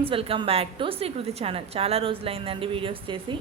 Friends, welcome back to Srikriti channel. చాలా రోజులైందండి videos చేసి.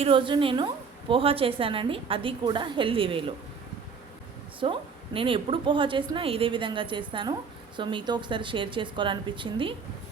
ఈరోజు నేను పోహా చేశానండి, అది కూడా హెల్దీ వేలో. సో నేను ఎప్పుడు పోహా చేసినా ఇదే విధంగా చేస్తాను. సో మీతో ఒకసారి షేర్ చేసుకోవాలనిపించింది.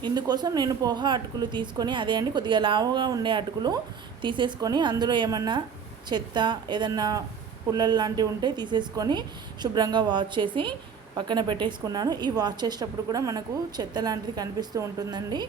ఇందుకోసం నేను పోహా అటుకులు తీసుకొని, అదే అండి కొద్దిగా లావుగా ఉండే అటుకులు తీసేసుకొని, అందులో ఏమన్నా చెత్త ఏదన్నా పుల్లలు లాంటివి ఉంటే తీసేసుకొని శుభ్రంగా వాష్ చేసి పక్కన పెట్టేసుకున్నాను. ఈ వాష్ చేసేటప్పుడు కూడా మనకు చెత్త లాంటిది కనిపిస్తూ ఉంటుందండి.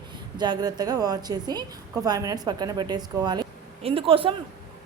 జాగ్రత్తగా వాష్ చేసి ఒక 5 మినిట్స్ పక్కన పెట్టేసుకోవాలి. ఇందుకోసం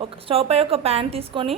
ఒక స్టవ్ పై ఒక ప్యాన్ తీసుకొని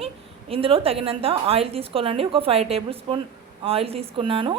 ఇందులో తగినంత ఆయిల్ తీసుకోవాలండి. ఒక 5 టేబుల్ స్పూన్ ఆయిల్ తీసుకున్నాను.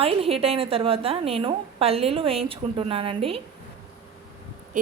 ఆయిల్ హీట్ అయిన తర్వాత నేను పల్లీలు వేయించుకుంటున్నానండి.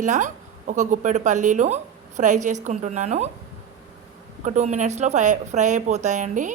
ఇలా ఒక గుప్పెడు పల్లీలు ఫ్రై చేసుకుంటున్నాను. ఒక 2 మినిట్స్లో ఫ్రై అయిపోతాయండి.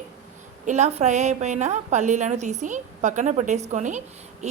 ఇలా ఫ్రై అయిపోయిన పల్లీలను తీసి పక్కన పెట్టేసుకొని,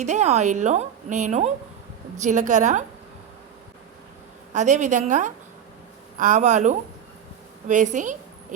ఇదే ఆయిల్లో నేను జీలకర్ర, అదేవిధంగా ఆవాలు వేసి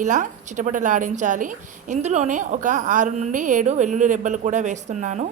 ఇలా చిటపటలాడించాలి. ఇందులోనే ఒక 6 నుండి 7 వెల్లుల్లి రెబ్బలు కూడా వేస్తున్నాను.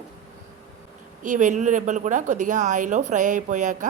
ఈ వెల్లుల్లి రెబ్బలు కూడా కొద్దిగా ఆయిల్లో ఫ్రై అయిపోయాక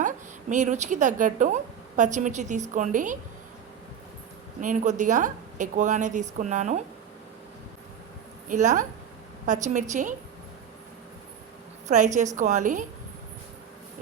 మీ రుచికి తగ్గట్టు పచ్చిమిర్చి తీసుకోండి. నేను కొద్దిగా ఎక్కువగానే తీసుకున్నాను. ఇలా పచ్చిమిర్చి ఫ్రై చేసుకోవాలి.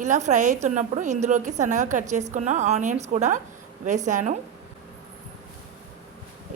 ఇలా ఫ్రై అవుతున్నప్పుడు ఇందులోకి సన్నగా కట్ చేసుకున్న ఆనియన్స్ కూడా వేసాను.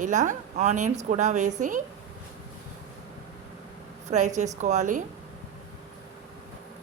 ఇలా ఆనియన్స్ కూడా వేసి ఫ్రై చేసుకోవాలి.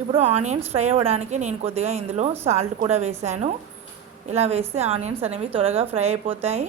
ఇప్పుడు ఆనియన్స్ ఫ్రై అవ్వడానికి నేను కొద్దిగా ఇందులో సాల్ట్ కూడా వేసాను. ఇలా వేస్తే ఆనియన్స్ అనేవి త్వరగా ఫ్రై అయిపోతాయి.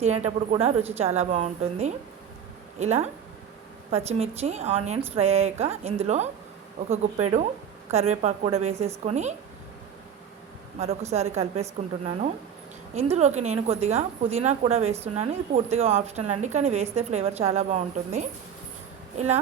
తినేటప్పుడు కూడా రుచి చాలా బాగుంటుంది. ఇలా పచ్చిమిర్చి ఆనియన్స్ ఫ్రై అయ్యాక ఇందులో ఒక గుప్పెడు కరివేపాకు కూడా వేసేసుకొని మరొకసారి కలిపేసుకుంటున్నాను. ఇందులోకి నేను కొద్దిగా పుదీనా కూడా వేస్తున్నాను. ఇది పూర్తిగా ఆప్షనల్ అండి, కానీ వేస్తే ఫ్లేవర్ చాలా బాగుంటుంది. ఇలా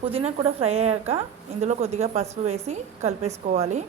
పుదీనా కూడా ఫ్రై అయ్యాక ఇందులో కొద్దిగా పసుపు వేసి కలిపేసుకోవాలి.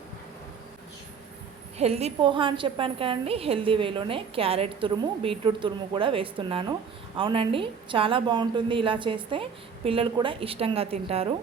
హెల్దీ పోహా అని చెప్పాను కదండి, హెల్దీ వేలోనే క్యారెట్ తురుము, బీట్రూట్ తురుము కూడా వేస్తున్నాను. అవునండి, చాలా బాగుంటుంది. ఇలా చేస్తే పిల్లలు కూడా ఇష్టంగా తింటారు.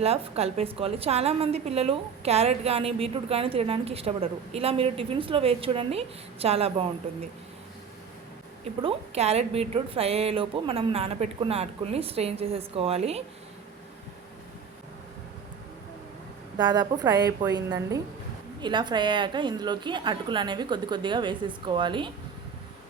ఇలా కలిపేసుకోవాలి. చాలామంది పిల్లలు క్యారెట్ కానీ బీట్రూట్ కానీ తినడానికి ఇష్టపడరు. ఇలా మీరు టిఫిన్స్లో వేసి చూడండి, చాలా బాగుంటుంది. ఇప్పుడు క్యారెట్ బీట్రూట్ ఫ్రై అయ్యేలోపు మనం నానబెట్టుకున్న అటుకుల్ని స్ట్రెయిన్ చేసేసుకోవాలి. దాదాపు ఫ్రై అయిపోయిందండి. ఇలా ఫ్రై అయ్యాక ఇందులోకి అటుకులు అనేవి కొద్ది కొద్దిగా వేసేసుకోవాలి.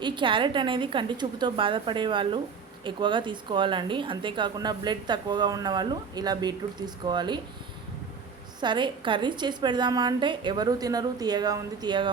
ఈ క్యారెట్ అనేది కంటి చూపుతో బాధపడే వాళ్ళు ఎక్కువగా తీసుకోవాలండి. అంతేకాకుండా బ్లడ్ తక్కువగా ఉన్న వాళ్ళు ఇలా బీట్రూట్ తీసుకోవాలి. సరే, కర్రీస్ చేసి పెడదామా అంటే ఎవరు తినరు, తీయగా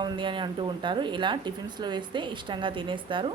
ఉంది అని అంటూ ఉంటారు. ఇలా టిఫిన్స్లో వేస్తే ఇష్టంగా తినేస్తారు.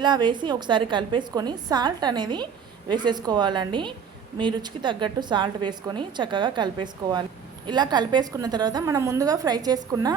ఇలా వేసి ఒకసారి కలిపేసుకొని సాల్ట్ అనేది వేసేసుకోవాలండి. మీ రుచికి తగ్గట్టు సాల్ట్ వేసుకొని చక్కగా కలిపేసుకోవాలి. ఇలా కలిపేసుకున్న తర్వాత మనం ముందుగా ఫ్రై చేసుకున్న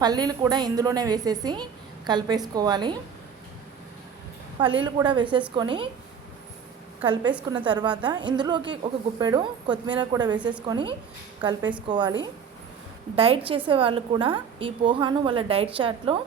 పల్లీలు కూడా ఇందులోనే వేసేసి కలిపేసుకోవాలి. పల్లీలు కూడా వేసేసుకొని కలిపేసుకున్న తర్వాత ఇందులోకి ఒక గుప్పెడు కొత్తిమీర కూడా వేసేసుకొని కలిపేసుకోవాలి. డైట్ చేసే వాళ్ళు కూడా ఈ పోహాను వాళ్ళ డైట్ చార్ట్లో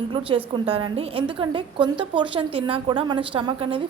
ఇంక్లూడ్ చేసుకుంటారండి. ఎందుకంటే కొంత పోర్షన్ తిన్నా కూడా మన స్టమక్ అనేది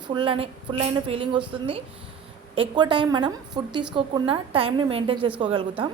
ఫుల్ అయిన ఫీలింగ్ వస్తుంది. ఎక్కువ టైం మనం ఫుడ్ తీసుకోకుండా టైంని మెయింటైన్ చేసుకోగలుగుతాం.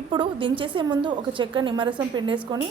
ఇప్పుడు దించేసే ముందు ఒక చెక్క నిమ్మరసం పిండేసుకొని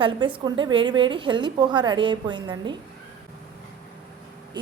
కలిపేసుకుంటే వేడి వేడి హెల్దీ పోహా రెడీ అయిపోయిందండి.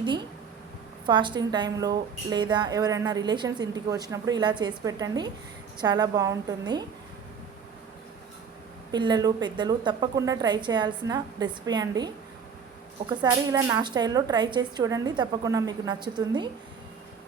ఇది ఫాస్టింగ్ టైంలో లేదా ఎవరైనా రిలేషన్స్ ఇంటికి వచ్చినప్పుడు ఇలా చేసి పెట్టండి, చాలా బాగుంటుంది. పిల్లలు పెద్దలు తప్పకుండా ట్రై చేయాల్సిన రెసిపీ అండి. ఒకసారి ఇలా నా స్టైల్లో ట్రై చేసి చూడండి, తప్పకుండా మీకు నచ్చుతుంది.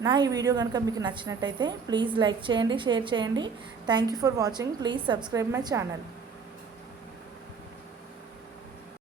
నా ఈ వీడియో కనుక మీకు నచ్చినట్టయితే ప్లీజ్ లైక్ చేయండి, షేర్ చేయండి. Thank you for watching. Please subscribe my channel.